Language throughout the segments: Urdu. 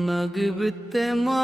مغبت مالي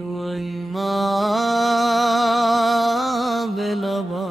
وإمام بلبا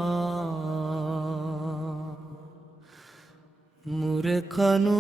مرقا نور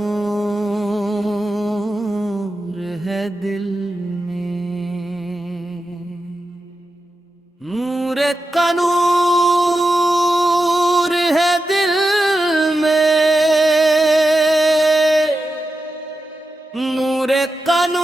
ہے دل میں مرقا نور ہے دل نور کا نور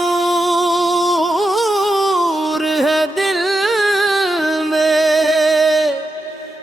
ہے دل میں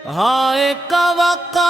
ہائے کا وقار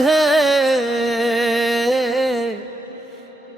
ہے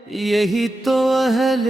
یہی تو اہل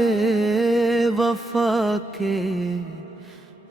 وفا کے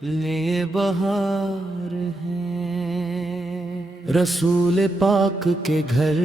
لیے بہار ہے رسول پاک کے گھر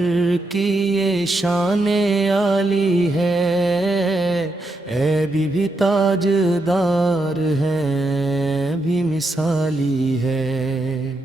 کی یہ شان عالی ہے اے بی بھی تاجدار ہے بھی مثالی ہے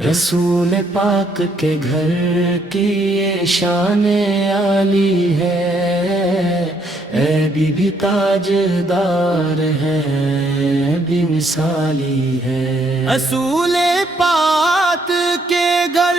رسول پاک کے گھر کی یہ شان عالی ہے اے بی بھی تاجدار ہے بھی مثالی ہے رسول پاک کے گھر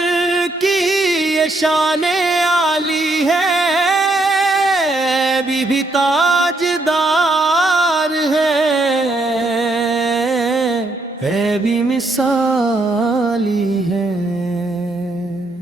کی یہ شان عالی ہے بی بی تاجدار ہے بھی مثالی ہے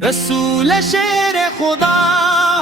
رسول شیر خدا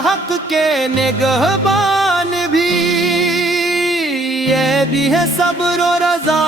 حق کے نگہبان بھی یہ بھی ہے صبر و رضا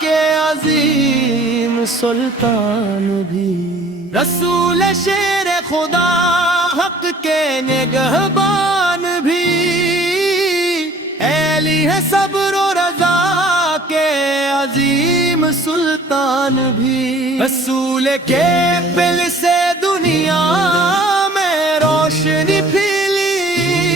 کے عظیم سلطان بھی رسول شیر خدا حق کے نگہبان بھی ایلی ہے صبر و رضا کے عظیم سلطان بھی رسول کے پل سے دنیا میں روشنی پھیلی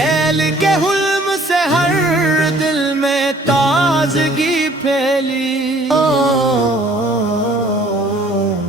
ایل کے حلم سے ہر دل میں تازگی پھیلی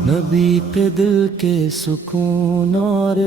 نبی پہ دل کے سکون اور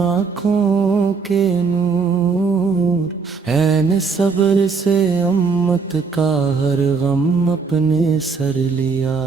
آنکھوں کے نور عین صبر سے امت کا ہر غم اپنے سر لیا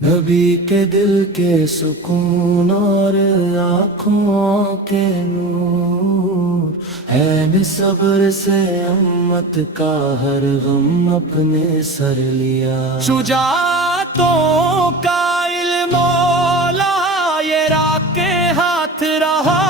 نبی کے دل کے سکون اور آنکھوں کے نور عین صبر سے امت کا ہر غم اپنے سر لیا شجاعتوں کا علم مولا یہ راہ کے ہاتھ رہا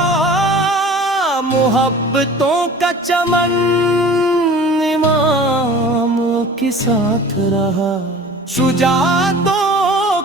محبتوں کا چمن امام کے ساتھ رہا شجاعتوں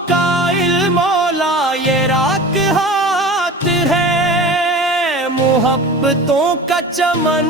کا علم مولا یہ راہ ہاتھ ہے محبتوں کا چمن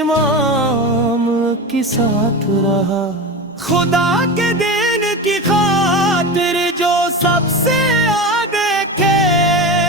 امام کے ساتھ رہا خدا کے دین کی خاطر جو سب سے آگے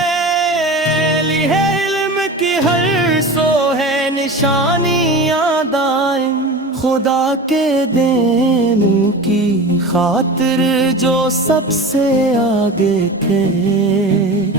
کھیلی ہے علم کی ہر سو ہے نشانیاں دائم خدا کے دین کی خاطر جو سب سے آگے کھیلی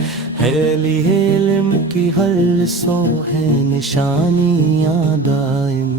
ہے علم کی ہر سو ہے نشانیاں دائم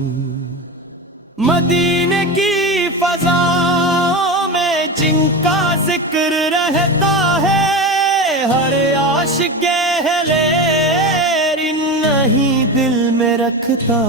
مدینے کی فضا میں جن کا ذکر رہتا ہے ہر عاشق گہلیر نہیں دل میں رکھتا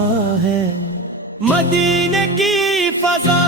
ہے مدینے کی فضا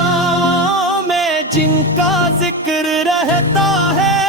میں جن کا ذکر رہتا ہے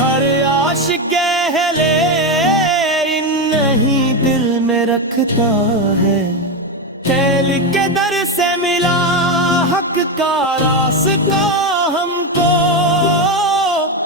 ہر عاشق گہلیر نہیں دل میں رکھتا ہے کھیل کے در سے ملا حق کا راستہ ہم کو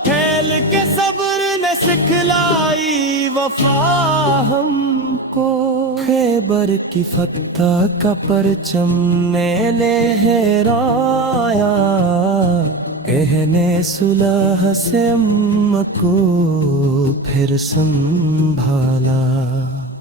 کھیل کے صبر نے سکھلائی وفا ہم کو خیبر کی فتح کا پرچم نے لہرایا کہنے صلح سے امت کو پھر سنبھالا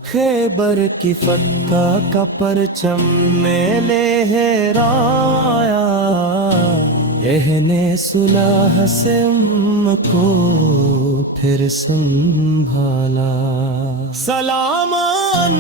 خیبر کی فتح کا پرچم میں لہرایا اہنے صلح سے کو پھر سنبھالا، سلام ان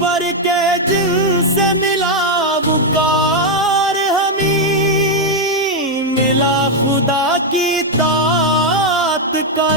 پر کے جن سے ملا بکار ہمیں، ملا خدا کی طاعت کا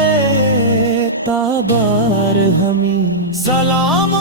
اعتبار ہمیں، سلام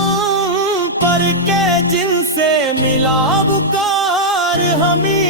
پر کے جن سے ملا بکار ہمیں،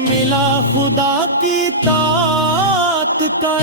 ملا خدا کی طاعت کا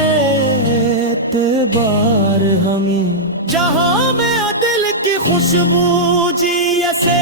اعتبار ہمیں، جہاں میں دل کی خوشبو جی سے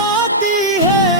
آتی ہے،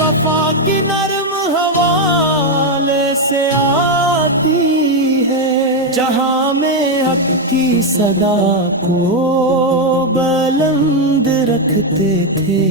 وفا کی نرم حوالے سے آتی ہے، جہاں میں حق کی صدا کو بلند رکھتے تھے،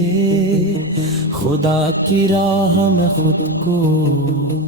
خدا کی راہ میں خود کو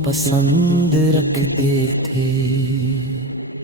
پسند رکھتے تھے،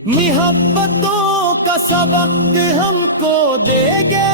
محبتوں کا سبق ہم کو دے گے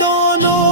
دونوں،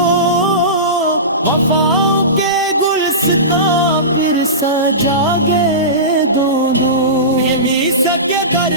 وفاؤں کے گلستاں پھر سجا گے دونوں، یہ میثاق در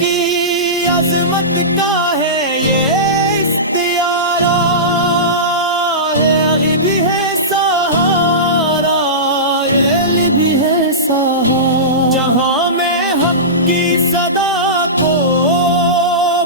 کی عظمت کا ہے یہ استعارہ، ہے علی بھی ہے سہارا، علی بھی ہے سہارا، جہاں میں حق کی صدا کو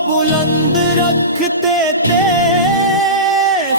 بلند رکھتے تھے،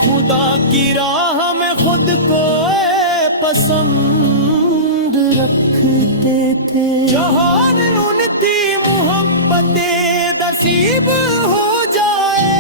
خدا کی راہ میں خود کو پسند رکھتے تھے، جہان ان کی محبت نصیب ہو جائے،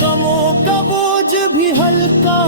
غموں کا بوجھ بھی ہلکا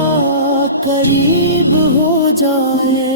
قریب ہو جائے،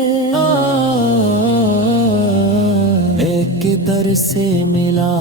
ایک در سے ملا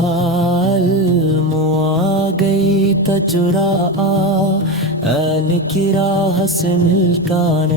علم آ گئی تجرا، ان کی راہ سے مل کان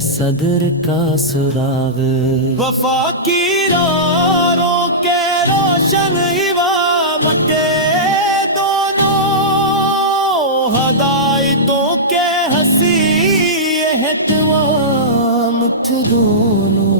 صدر کا سراغ، وفا کی راہوں کے روشن امامت دونوں، ہدایتوں کے ہنسی احتمام دونوں،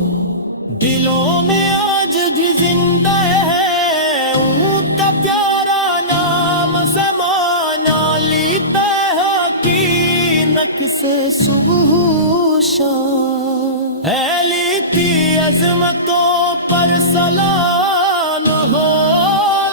دلوں میں آج بھی زندہ ہے ان کا پیارا نام، زمانہ لیتا ہے کی نک سے صبح و شام، اہلی کی عظمتوں پر سلام ہو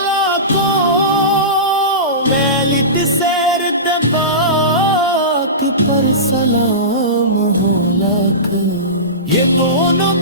لاکھوں، میلت سیر اتفاق پر سلام ہو لاکھوں، یہ دونوں